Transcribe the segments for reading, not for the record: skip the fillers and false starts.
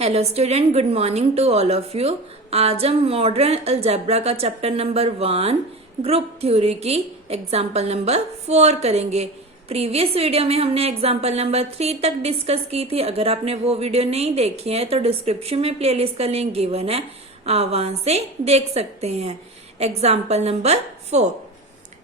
Hello student, good morning to all of you. आज हम modern algebra का chapter number 1 group theory की example number 4 करेंगे। Previous video में हमने एग्जाम्पल नंबर 3 तक डिस्कस की थी। अगर आपने वो वीडियो नहीं देखी है तो डिस्क्रिप्शन में प्लेलिस्ट का लिंक गिवन है, आप वहां से देख सकते हैं। Example number 4,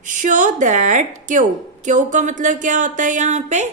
show that Q. Q का मतलब क्या होता है यहाँ पे?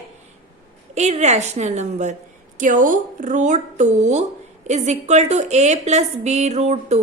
Irrational number. Q root 2 is equal to A plus B root 2।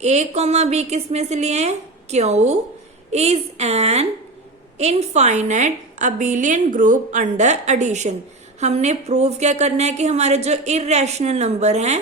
A comma B किस में से लिए हैं? Q is an infinite abelian group under addition. हमने प्रूव क्या करना है कि हमारे जो इरेशनल नंबर हैं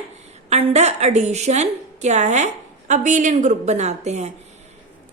अंडर एडिशन क्या है? अबिलियन ग्रुप बनाते हैं।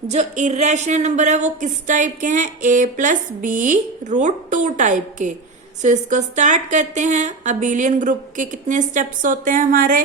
जो इरेशनल नंबर है वो किस टाइप के हैं? ए प्लस बी रूट 2 टाइप के। सो इसको स्टार्ट करते हैं। अबिलियन ग्रुप के कितने स्टेप्स होते हैं? हमारे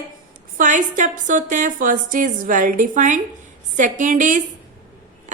5 स्टेप्स होते हैं। First is well defined, second is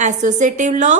associative law.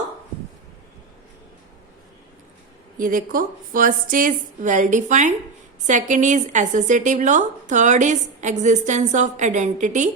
ये देखो, first is well defined, second is associative law, third is existence of identity,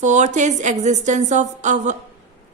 fourth is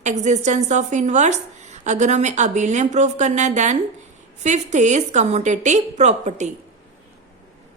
existence of inverse. अगर हमें अबिलियन प्रूव करना है then fifth is commutative property.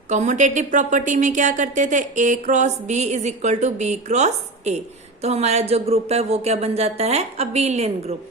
Commutative property में क्या करते थे? A cross B is equal to B cross A. तो हमारा जो ग्रुप है वो क्या बन जाता है? Abelian group.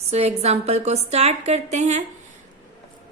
सो एग्जाम्पल को स्टार्ट करते हैं।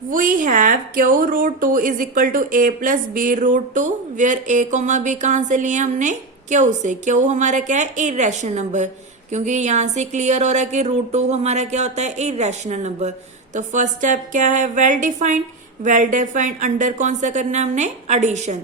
We have Q root 2 is equal to A plus B root 2, where A comma B कहां से लिए हमने? क्यू से। क्यू हमारा क्या है? इरेशनल नंबर, क्योंकि यहां से क्लियर हो रहा है कि रूट 2 हमारा क्या होता है? Irrational number. तो फर्स्ट स्टेप क्या है? Well defined. Well defined under कौन सा करना है हमने? एडिशन।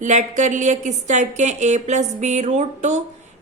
लेट कर लिया किस टाइप के? A plus B root 2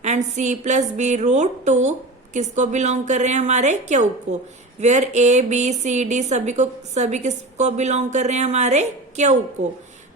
and C plus B root 2 किसको बिलोंग कर रहे हैं? हमारे क्यू को। Where A B C D सभी किसको बिलोंग कर रहे हैं? हमारे क्यू को।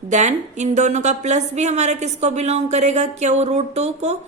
देन इन दोनों का प्लस भी हमारा किसको बिलोंग करेगा? क्यू रूट 2 को।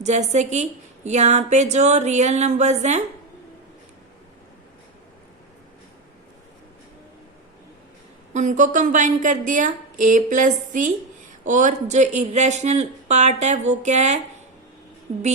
जैसे कि यहाँ पे जो रियल नंबर्स हैं उनको कंबाइन कर दिया a प्लस सी, और जो इरेशनल पार्ट है वो क्या है? b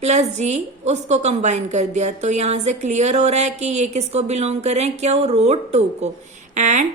प्लस जी, उसको कंबाइन कर दिया। तो यहां से क्लियर हो रहा है कि ये किसको बिलोंग कर रहे हैं? क्यू रूट 2 को। And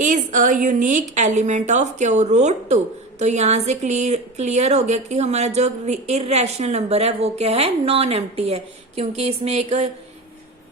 is a unique element of Q root 2। तो यहां से क्लियर हो गया कि हमारा जो इरेशनल नंबर है वो क्या है? नॉन एम्प्टी है, क्योंकि इसमें एक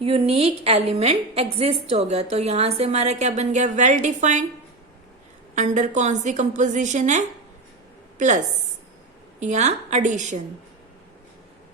यूनिक एलिमेंट एग्जिस्ट हो गया। तो यहां से हमारा क्या बन गया? Well defined. अंडर कौन सी कंपोजिशन है? प्लस या एडिशन।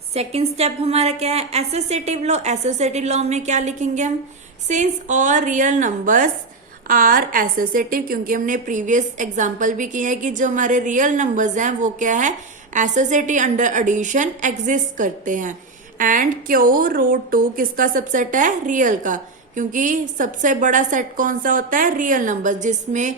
सेकेंड स्टेप हमारा क्या है? Associative law. एसोसिएटिव लॉ में क्या लिखेंगे हम? Since all real numbers are associative, क्योंकि हमने प्रीवियस एग्जांपल भी किया है कि जो हमारे रियल नंबर्स हैं वो क्या है? एसोसिएटिव अंडर एडिशन एग्जिस्ट करते हैं। एंड क्यू रूट 2 किसका सबसेट है? रियल का, क्योंकि सबसे बड़ा सेट कौन सा होता है? रियल नंबर्स, जिसमें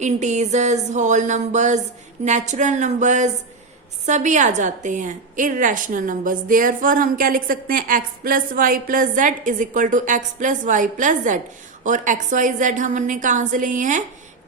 integers, whole numbers, natural numbers सभी आ जाते हैं, इरेशनल नंबर्स। देयरफॉर हम क्या लिख सकते हैं? X plus Y plus Z is equal to X plus Y plus Z. और एक्स वाई जेड हमने कहां से लिए हैं?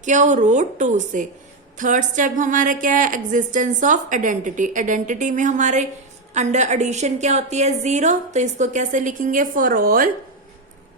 क्यू रूट 2 से। थर्ड स्टेप हमारा क्या है? Existence of identity. आइडेंटिटी में हमारे अंडर एडिशन क्या होती है? 0। तो इसको कैसे लिखेंगे? For all.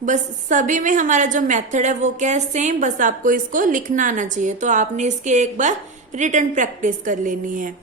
बस सभी में हमारा जो मेथड है वो क्या है? सेम। बस आपको इसको लिखना आना चाहिए। तो आपने इसकी एक बार रिटन प्रैक्टिस कर लेनी है।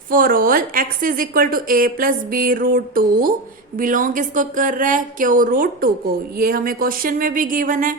For all X is equal to A plus B root 2 belong किसको कर रहा है? क्यू रूट 2 को। ये हमें क्वेश्चन में भी गिवन है।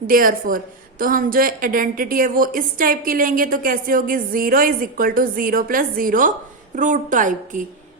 देयरफॉर तो हम जो आइडेंटिटी है वो इस टाइप की लेंगे। तो कैसे होगी? 0 is equal to 0 plus 0 root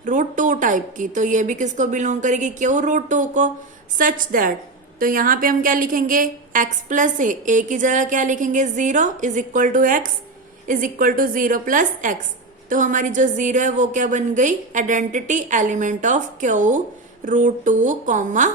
root 2 type की। तो ये भी किसको बिलोंग करेगी? क्यू रूट 2 को। सच दैट तो यहाँ पे हम क्या लिखेंगे? x प्लस ए की जगह क्या लिखेंगे? 0 is equal to X is equal to 0 plus X. तो हमारी जो 0 है वो क्या बन गई? Identity element of Q root 2 comma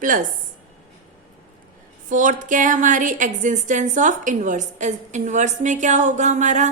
plus. Fourth क्या है हमारी? Existence of inverse. इनवर्स में क्या होगा हमारा?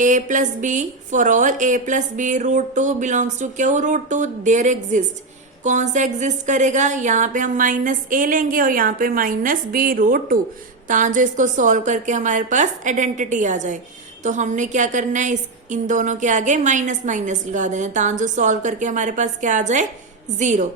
a plus B. For all a plus B root 2 belongs to Q root 2, there exist कौन सा एग्जिस्ट करेगा, यहाँ पे हम -a लेंगे और यहाँ पे -b√2, ताकि जो इसको सॉल्व करके हमारे पास आइडेंटिटी आ जाए। तो हमने क्या करना है, इन दोनों के आगे माइनस माइनस लगा देना, ताकि जो सॉल्व करके हमारे पास क्या आ जाए, 0।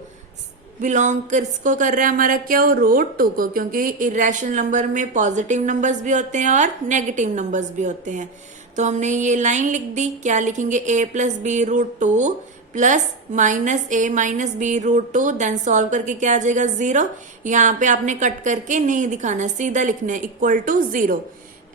बिलोंग किसको कर रहा है हमारा क्या, √2 को, क्योंकि इरेशनल नंबर में पॉजिटिव नंबर्स भी होते हैं और नेगेटिव नंबर्स भी होते हैं। तो हमने ये लाइन लिख दी, क्या लिखेंगे, a + b√2 plus -a - b√2, then solve करके क्या आ जाएगा, 0। यहाँ पे आपने कट करके नहीं दिखाना, सीधा लिखना है = 0।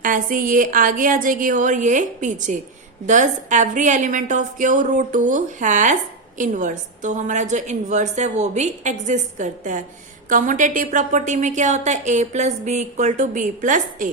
ऐसे ये आगे आ जाएगी और ये पीछे। Thus every element of Q√2 has inverse, तो हमारा जो इनवर्स है वो भी एग्जिस्ट करता है। कम्यूटेटिव प्रॉपर्टी में क्या होता है, a + b = b + a।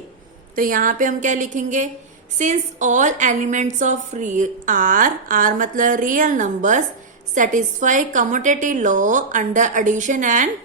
तो यहाँ पे हम क्या लिखेंगे, since all elements of R मतलब real numbers satisfy commutative law under addition and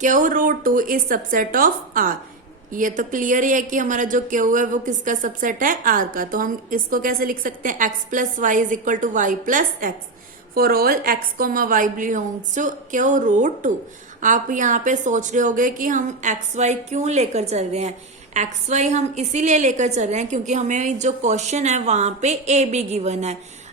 Q√2 is subset of R. ये तो क्लियर ही है कि हमारा जो Q है वो किसका सबसेट है, R का। तो हम इसको कैसे लिख सकते हैं, x + y = y + x for all x, y belongs to Q√2। आप यहाँ पे सोच रहे होगे कि हम x y क्यों लेकर चल रहे हैं। x y हम इसीलिए लेकर चल रहे हैं क्योंकि हमें जो क्वेश्चन है वहां पे a b गिवन है।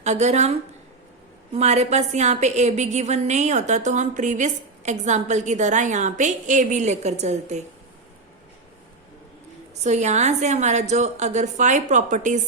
अगर हमारे पास यहाँ पे a b गिवन नहीं होता तो हम प्रीवियस एग्जाम्पल की तरह यहाँ पे a b लेकर चलते। सो यहां से हमारा जो अगर 5 प्रॉपर्टीज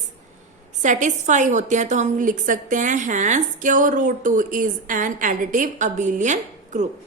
सेटिस्फाई होती हैं तो हम लिख सकते हैं hence Q√2 is an additive abelian group.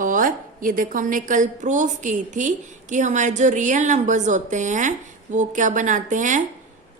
और ये देखो हमने कल प्रूफ की थी कि हमारे जो रियल नंबर्स होते हैं वो क्या बनाते हैं,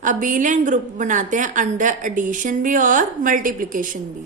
अबेलियन ग्रुप बनाते हैं अंडर एडिशन भी और मल्टीप्लिकेशन भी।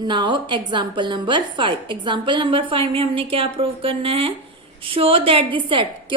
Now example number 5। Example number 5 में हमने क्या प्रूव करना है, show that the set Q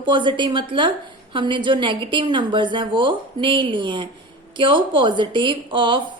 positive मतलब हमने जो नेगेटिव नंबर्स हैं वो नहीं लिए हैं, Q positive of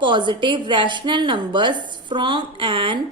positive rational numbers from an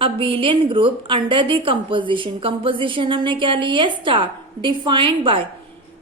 abelian group under the composition. Composition हमने क्या ली है, स्टार, डिफाइंड बाय,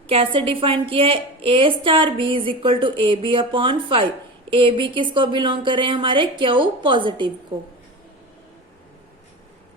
कैसे डिफाइन किया है, a * b = ab/5। A b किसको बिलोंग कर रहे हैं, हमारे Q पॉजिटिव को।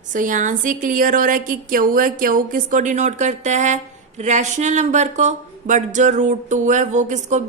सो यहां से क्लियर हो रहा है कि Q है, Q किसको डिनोट करता है, रैशनल नंबर को, बट जो √2 है वो किसको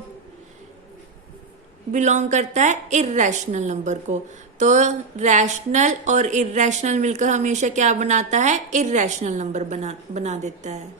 बिलोंग करता है, इरेशनल नंबर को। तो रैशनल और इरेशनल मिलकर हमेशा क्या बनाता है, इरेशनल नंबर बना देता है।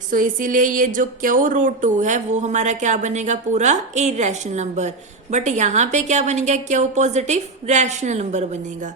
सो इसीलिए ये जो Q√2 है वो हमारा क्या बनेगा, पूरा इरेशनल नंबर, बट यहाँ पे क्या बनेगा, Q पॉजिटिव रैशनल नंबर बनेगा।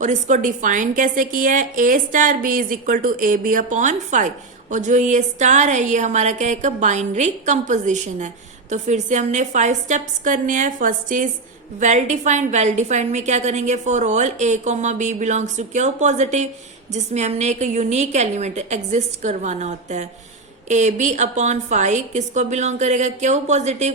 और इसको डिफाइन कैसे किया है, a * b = ab/5। और जो ये स्टार है ये हमारा क्या है, एक बाइनरी कंपोजिशन है। तो फिर से हमने 5 स्टेप्स करने हैं। फर्स्ट इज वेल डिफाइंड में क्या करेंगे, for all a, b belongs to Q positive, जिसमें हमने एक यूनिक एलिमेंट एग्जिस्ट करवाना होता है। ab/5 किसको बिलोंग करेगा, Q पॉजिटिव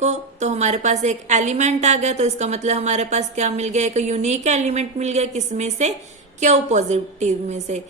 को। तो हमारे पास एक एलिमेंट आ गया, तो इसका मतलब हमारे पास क्या मिल गया, एक यूनिक एलिमेंट मिल गया, किसमें से, Q पॉजिटिव में से।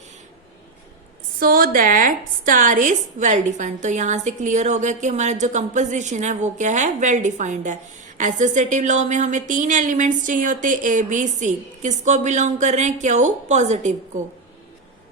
So that star is well defined. तो यहां से क्लियर हो गया कि हमारा जो कंपोजिशन है वो क्या है, वेल डिफाइंड है। एसोसिएटिव लॉ में हमें 3 एलिमेंट्स चाहिए होते, A B C, किसको बिलोंग कर रहे हैं, Q पॉजिटिव को।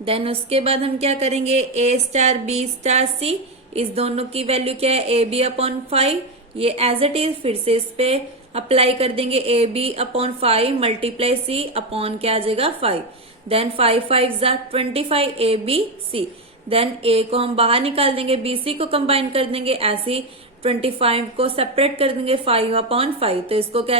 देन उसके बाद हम क्या करेंगे, a * b * c, इस दोनों की वैल्यू क्या है, ab/5। ये एज इट इज फिर से इस पे अप्लाई कर देंगे, ab/5 मल्टीप्लाई c अपॉन क्या आ जाएगा, 5। Then 5 5 25 abc। देन a को हम बाहर निकाल देंगे, bc को कंबाइन कर देंगे, ऐसे 25 को सेपरेट कर देंगे 5/5। तो इसको क्या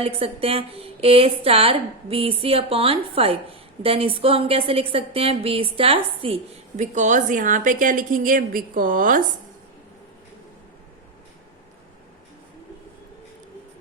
लिख सकते हैं, a * bc/5। देन इसको हम कैसे लिख सकते हैं, b * c, बिकॉज यहां पे क्या लिखेंगे, because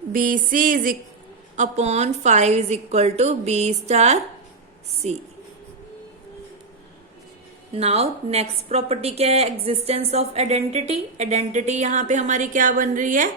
bc /5 = b * c। Now next property क्या है, एग्जिस्टेंस ऑफ आइडेंटिटी। आइडेंटिटी यहां पे हमारी क्या बन रही है,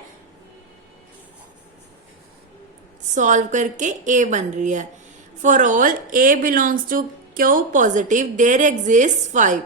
सॉल्व करके a बन रही है। For all a belongs to Q positive there exist 5।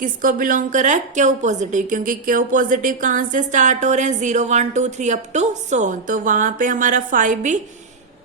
किसको बिलोंग कर रहा है, क्यू पॉजिटिव, क्योंकि क्यू पॉजिटिव कहां से स्टार्ट हो रहे हैं, 0 1 2 3 अप टू सो ऑन, तो वहां पे हमारा 5 भी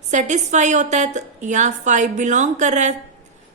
सेटिस्फाई होता है, तो यहाँ 5 बिलोंग कर रहा है,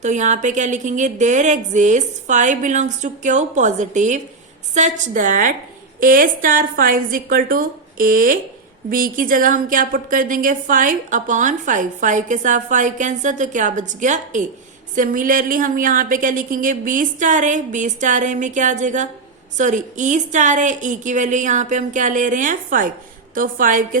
तो यहाँ पे क्या लिखेंगे, there exist 5 belongs to Q positive such that a star 5 is equal to a, b की जगह हम क्या पुट कर देंगे 5 अपॉन 5, 5 के साथ 5 कैंसिल, तो क्या बच गया ए। सिमिलरली हम यहाँ पे क्या लिखेंगे, बी स्टार ए, बी स्टार ए में क्या आ जाएगा, सॉरी ई स्टार ए, ई की वैल्यू यहाँ पे हम क्या ले रहे हैं 5, तो 5 के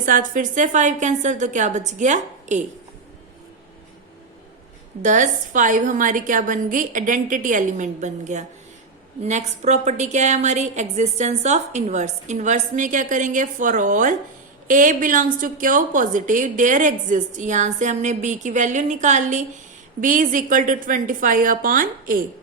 साथ फिर से 5 कैंसिल, तो क्या बच गया ए। 5 हमारी क्या बन गई, आइडेंटिटी एलिमेंट बन गया। नेक्स्ट प्रॉपर्टी क्या है हमारी, एग्जिस्टेंस ऑफ इनवर्स। इनवर्स में क्या करेंगे, for all a belongs to Q positive there exist, यहां से हमने बी की वैल्यू निकाल ली, b is equal to 25 upon a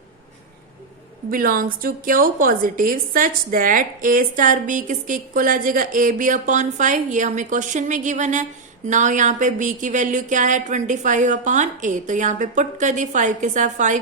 belongs to Q positive such that a star b किसके इक्वल आ जाएगा, ए बी अपॉन 5, ये हमें क्वेश्चन में गिवन है। नाउ यहाँ पे b की वैल्यू क्या है 25 अपॉन ए, तो यहाँ पे पुट कर दी, 5 के साथ 5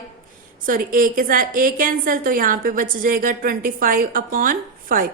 सॉरी ए के साथ ए कैंसिल, तो यहाँ पे बच जाएगा 25 अपॉन 5,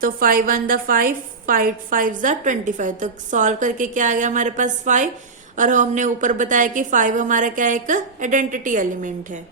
तो 5 1 द 5 5 5 द 25, तो सॉल्व करके क्या आ गया हमारे पास 5, और हमने ऊपर बताया कि 5 हमारा क्या एक आइडेंटिटी एलिमेंट है।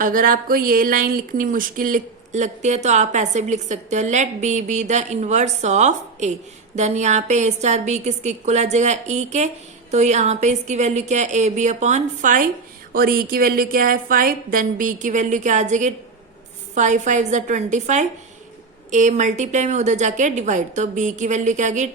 अगर आपको ये लाइन लिखनी मुश्किल लगती है तो आप ऐसे भी लिख सकते हो, let b be the inverse of a, then यहाँ पे ए स्टार बी किसके इक्वल आ जाएगा ई के, तो यहाँ पे इसकी वैल्यू क्या है ए बी अपॉन 5, और ई की वैल्यू क्या है 5, देन बी की वैल्यू क्या आ जाएगी 5 5 द 25, ए मल्टीप्लाई में उधर जाके डिवाइड, तो बी की वैल्यू क्या आ गई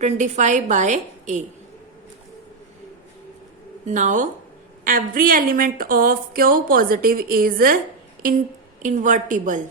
25 by A. Now, every element of Q positive is invertible.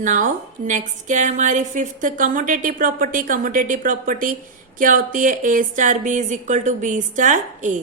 Now, next क्या है हमारी fifth commutative property. Commutative property क्या होती है, A star B is equal to B star A।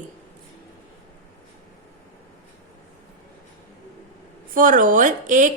For all A,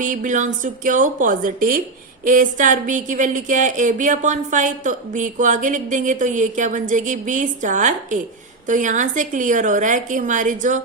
B belongs to Q positive, a star b की value क्या है A B upon 5, तो बी को आगे लिख देंगे, तो ये क्या बन जाएगी बी स्टार ए। तो यहां से क्लियर हो रहा है कि हमारी जो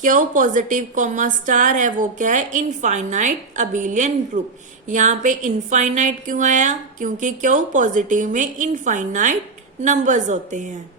क्यू पॉजिटिव कॉमा स्टार है वो क्या है, इनफाइनाइट अबिलियन ग्रुप। यहाँ पे इनफाइनाइट क्यों आया, क्योंकि क्यू पॉजिटिव में इनफाइनाइट नंबर्स होते हैं।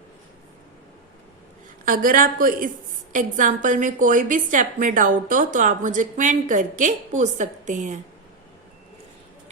अगर आपको इस एग्जाम्पल में कोई भी स्टेप में डाउट हो तो आप मुझे कमेंट करके पूछ सकते हैं।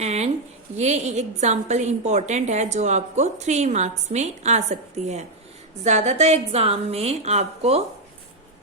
एंड ये एग्जाम्पल इम्पोर्टेंट है जो आपको 3 मार्क्स में आ सकती है। ज्यादातर एग्जाम में आपको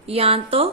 या तो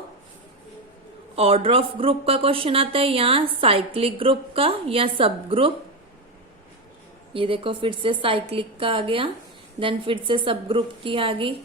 ऑर्डर ऑफ ग्रुप का क्वेश्चन आता है, या साइक्लिक ग्रुप का, या सब ग्रुप। ये देखो फिर से साइक्लिक का आ गया, देन फिर से सब ग्रुप की आ गई,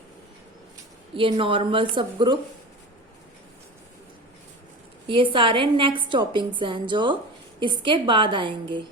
ये नॉर्मल सब ग्रुप। ये सारे नेक्स्ट टॉपिक्स हैं जो इसके बाद आएंगे।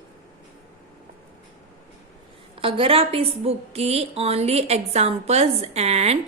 अगर आप इस बुक की ओनली एग्जाम्पल्स एंड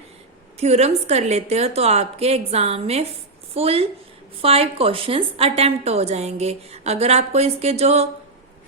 थ्योरम्स कर लेते हो तो आपके एग्जाम में फुल 5 क्वेश्चंस अटेम्प्ट हो जाएंगे। अगर आपको इसके जो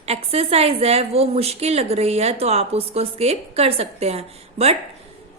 एक्सरसाइज है वो मुश्किल लग रही है तो आप उसको स्किप कर सकते हैं, बट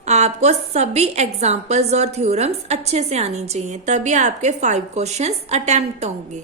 आपको सभी एग्जाम्पल्स और थ्योरम्स अच्छे से आनी चाहिए, तभी आपके 5 क्वेश्चंस अटेम्प्ट होंगे।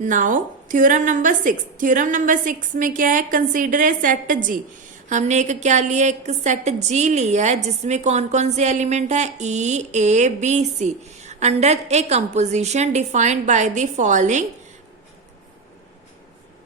Now theorem number 6। Theorem number 6 में क्या है, कंसीडर ए सेट जी। हमने एक क्या लिया, एक सेट जी लिया है जिसमें कौन कौन से एलिमेंट है, E A B C, under a composition defined by the following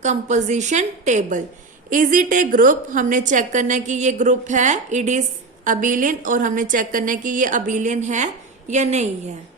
composition table. Is it a group, हमने चेक करना है कि ये ग्रुप है, इट इज अबिलियन, और हमने चेक करना है कि ये अबिलियन है या नहीं है।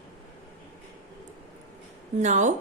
नाउ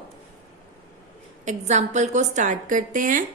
एग्जाम्पल को स्टार्ट करते हैं।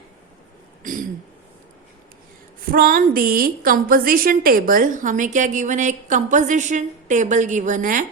फ्रॉम दी कंपोजिशन टेबल, हमें क्या गिवन है, एक कंपोजिशन टेबल गिवन है।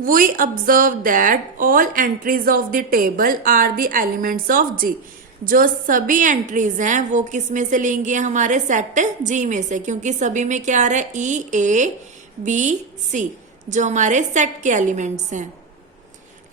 We observe that all entries of the table are the elements of G. जो सभी एंट्रीज हैं वो किस में से लेंगे, हमारे सेट जी में से, क्योंकि सभी में क्या आ रहा है, ई ए बी सी, जो हमारे सेट के एलिमेंट्स हैं।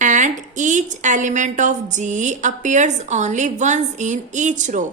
And each element of G appears only once in each row।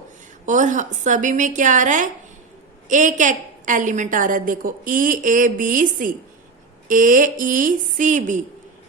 और सभी में क्या आ रहा है, एक एलिमेंट आ रहा है, देखो E A B C, AECB,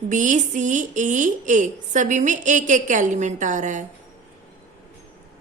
BCEA, सभी में एक एक एलिमेंट आ रहा है।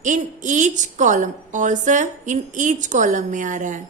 In each column, also in each column में आ रहा है।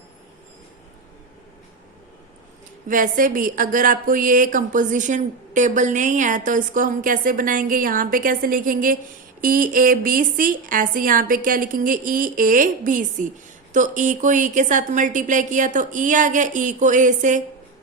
वैसे भी अगर आपको ये कंपोजिशन टेबल नहीं है तो इसको हम कैसे बनाएंगे, यहाँ पे कैसे लिखेंगे EABC, ऐसे यहाँ पे क्या लिखेंगे EABC। तो E को E के साथ मल्टीप्लाई किया तो E आ गया, E को A से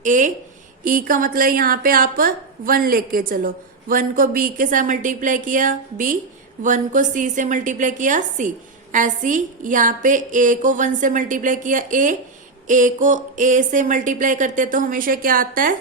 A, E का मतलब यहाँ पे आप 1 लेके चलो, 1 को B के साथ मल्टीप्लाई किया B, 1 को C से मल्टीप्लाई किया C। ऐसी यहाँ पे A को 1 से मल्टीप्लाई किया A को A से मल्टीप्लाई करते तो हमेशा क्या आता है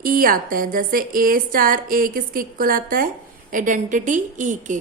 E आता है। जैसे A स्टार A किसके इक्वल आता है, आइडेंटिटी E के।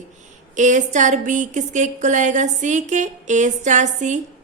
A स्टार B किसके इक्वल आएगा, C के। A स्टार C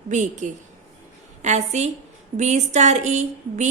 B के। ऐसी B star E B,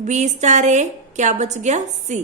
B star A क्या बच गया C,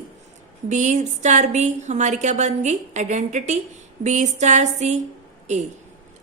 B स्टार B हमारी क्या बन गई identity, B star C A।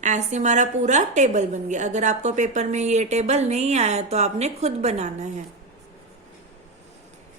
ऐसे हमारा पूरा टेबल बन गया। अगर आपको पेपर में ये टेबल नहीं आया तो आपने खुद बनाना है।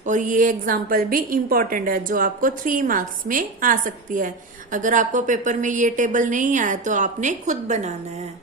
और ये एग्जाम्पल भी इम्पोर्टेंट है जो आपको 3 मार्क्स में आ सकती है। अगर आपको पेपर में ये टेबल नहीं आया तो आपने खुद बनाना है।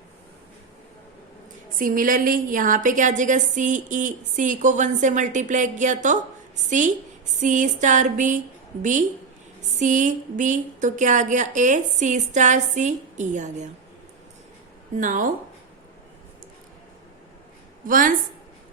सिमिलरली यहाँ पे क्या आ जाएगा C को 1 से मल्टीप्लाई किया तो C star B B, C B तो क्या आ गया A, C star C E आ गया। Now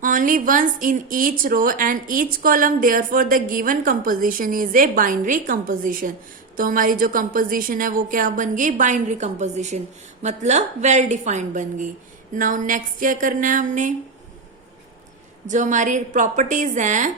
only once in each row and each column, therefore the given composition is a binary composition। तो हमारी जो कंपोजिशन है वो क्या बन गई, बाइनरी कंपोजिशन, मतलब वेल डिफाइंड बन गई। नाउ नेक्स्ट क्या करना है हमने, जो हमारी प्रॉपर्टीज हैं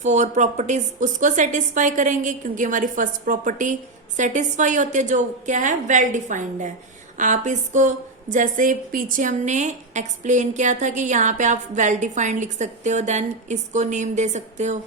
4 प्रॉपर्टीज उसको सेटिस्फाई करेंगे, क्योंकि हमारी फर्स्ट प्रॉपर्टी सेटिस्फाई होती है जो क्या है वेल डिफाइंड है। आप इसको जैसे पीछे हमने एक्सप्लेन किया था कि यहाँ पे आप वेल डिफाइंड लिख सकते हो, देन इसको नेम दे सकते हो।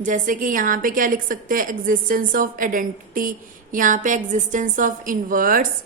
जैसे कि यहाँ पे क्या लिख सकते हैं, एग्जिस्टेंस ऑफ आइडेंटिटी, यहाँ पे existence of inverse,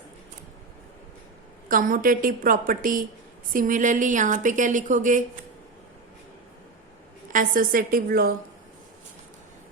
commutative property. Similarly यहाँ पे क्या लिखोगे, एसोसिएटिव लॉ।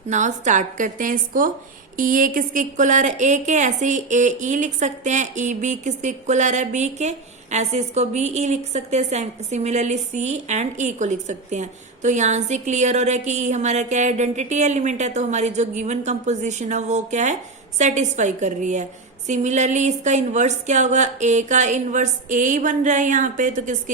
नाउ स्टार्ट करते हैं इसको। ए किसके इक्वल आ रहा है ए के, ऐसे ही ए लिख सकते हैं। ई बी किसके इक्वल आ रहा है बी के, ऐसे इसको बी ई लिख सकते हैं। सिमिलरली सी एंड ई को लिख सकते हैं। तो यहाँ से क्लियर हो रहा है कि ई हमारा क्या है, आइडेंटिटी एलिमेंट है। तो हमारी जो गिवन कंपोजिशन है वो क्या है, सेटिस्फाई कर रही है। सिमिलरली इसका इनवर्स क्या होगा, ए का इनवर्स ए ही बन रहा है यहाँ पे, तो किसके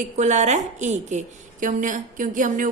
इक्वल आ रहा है ई के, क्योंकि हमने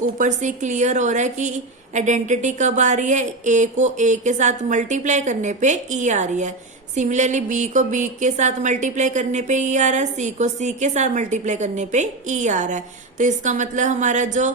ऊपर से क्लियर हो रहा है कि आइडेंटिटी कब आ रही है, ए को ए के साथ मल्टीप्लाई करने पे ई आ रही है। सिमिलरली बी को बी के साथ मल्टीप्लाई करने पे ई आ रहा है, सी को सी के साथ मल्टीप्लाई करने पे ई आ रहा है। तो इसका मतलब हमारा जो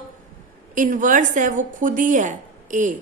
इनवर्स है वो खुद ही है ए।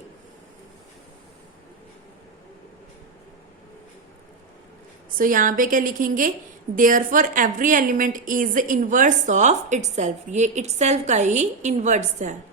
सो यहाँ पे क्या लिखेंगे, therefore every element is inverse of itself. ये इटसेल्फ का ही इनवर्स है।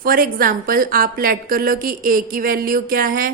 फॉर एग्जाम्पल आप लेट कर लो कि ए की वैल्यू क्या है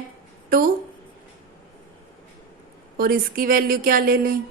2 और इसकी वैल्यू क्या ले लें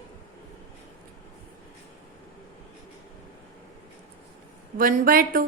1/2।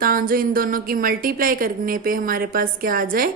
जो इन दोनों की मल्टीप्लाई करने पे हमारे पास क्या आ जाए,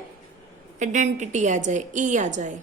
आइडेंटिटी आ जाए, ई आ जाए।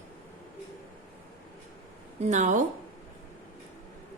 नाउ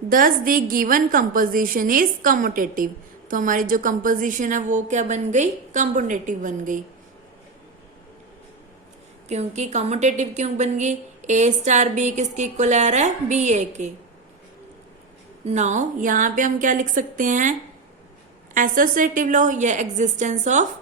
दस the given composition is commutative. तो हमारी जो कंपोजिशन है वो क्या बन गई, कम्यूटेटिव बन गई। क्योंकि कम्यूटेटिव क्यों बन गई, ए स्टार बी किसके इक्वल आ रहा है, बी ए के। नाउ यहां पे हम क्या लिख सकते हैं, एसोसिएटिव लॉ या एग्जिस्टेंस ऑफ,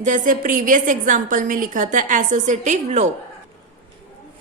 जैसे प्रीवियस एग्जांपल में लिखा था associative law.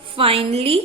Finally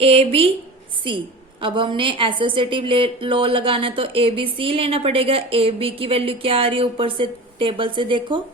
a B c, अब हमने एसोसिएटिव लॉ लगाना तो ए बी सी लेना पड़ेगा। ए बी की वैल्यू क्या आ रही है, ऊपर से टेबल से देखो,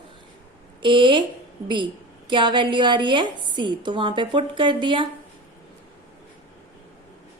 ए बी क्या वैल्यू आ रही है सी, तो वहां पे पुट कर दिया।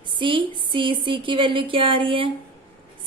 सी की वैल्यू क्या आ रही है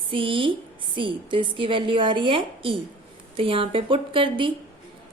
सी, तो इसकी वैल्यू आ रही है ई, तो यहाँ पे पुट कर दी।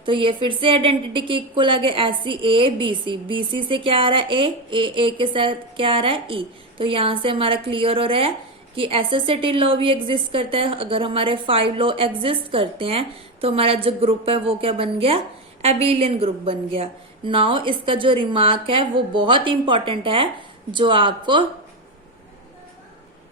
तो ये फिर से आइडेंटिटी के इक्वल आ गए, ऐसी A B C, B C से क्या आ रहा है ए के साथ क्या आ रहा है ई। तो यहां से हमारा क्लियर हो रहा है कि एसोसिएटिव लॉ भी एग्जिस्ट करता है। अगर हमारे 5 लॉ एग्जिस्ट करते हैं तो हमारा जो ग्रुप है वो क्या बन गया, एबिलियन ग्रुप बन गया। नाउ इसका जो रिमार्क है वो बहुत इंपॉर्टेंट है, जो आपको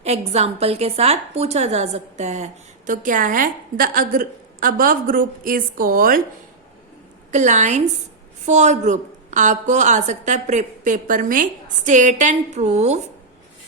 एग्जाम्पल के साथ पूछा जा सकता है। तो क्या है, the above group is called clans for group. आपको आ सकता है पेपर में स्टेट एंड प्रूफ,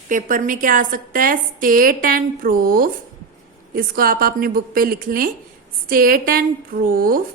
पेपर में क्या आ सकता है, स्टेट एंड प्रूफ। इसको आप अपनी बुक पे लिख लें, state and proof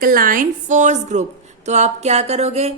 client force group. तो आप क्या करोगे,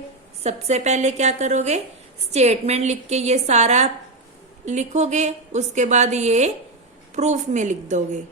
सबसे पहले क्या करोगे, स्टेटमेंट लिख के ये सारा लिखोगे, उसके बाद ये प्रूफ में लिख दोगे।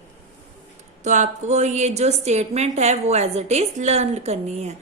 तो आपको ये जो स्टेटमेंट है वो एज इट इज लर्न करनी है।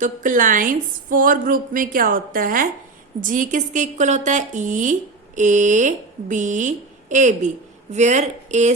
तो क्लाइंट्स फॉर ग्रुप में क्या होता है, जी किसके इक्वल होता है, ई ए बी, वेयर ए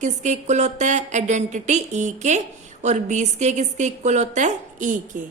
किसके इक्वल होता है, आइडेंटिटी ई के, और बी के किसके इक्वल होता है, ई के।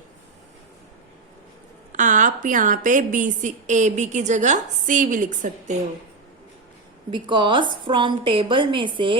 आप यहाँ पे ए बी की जगह सी भी लिख सकते हो, बिकॉज फ्रॉम टेबल में से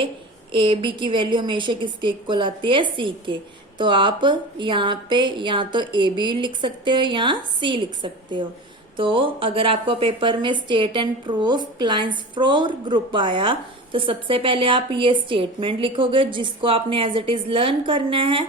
ए बी की वैल्यू हमेशा किसके इक्वल आती है, सी के। तो आप यहाँ पे या तो ए बी लिख सकते हो या सी लिख सकते हो। तो अगर आपको पेपर में state and proof clients for group आया तो सबसे पहले आप ये स्टेटमेंट लिखोगे, जिसको आपने एज इट इज लर्न करना है।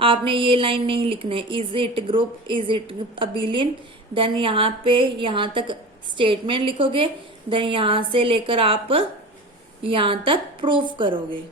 आपने ये लाइन नहीं लिखना है, is it group, is it abelian, then यहाँ पे यहाँ तक स्टेटमेंट लिखोगे, देन यहाँ से लेकर आप यहाँ तक प्रूफ करोगे।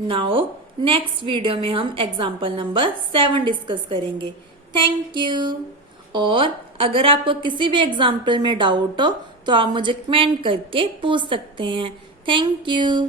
नाउ नेक्स्ट वीडियो में हम एग्जाम्पल नंबर 7 डिस्कस करेंगे। Thank you. और अगर आपको किसी भी एग्जाम्पल में डाउट हो तो आप मुझे कमेंट करके पूछ सकते हैं। Thank you.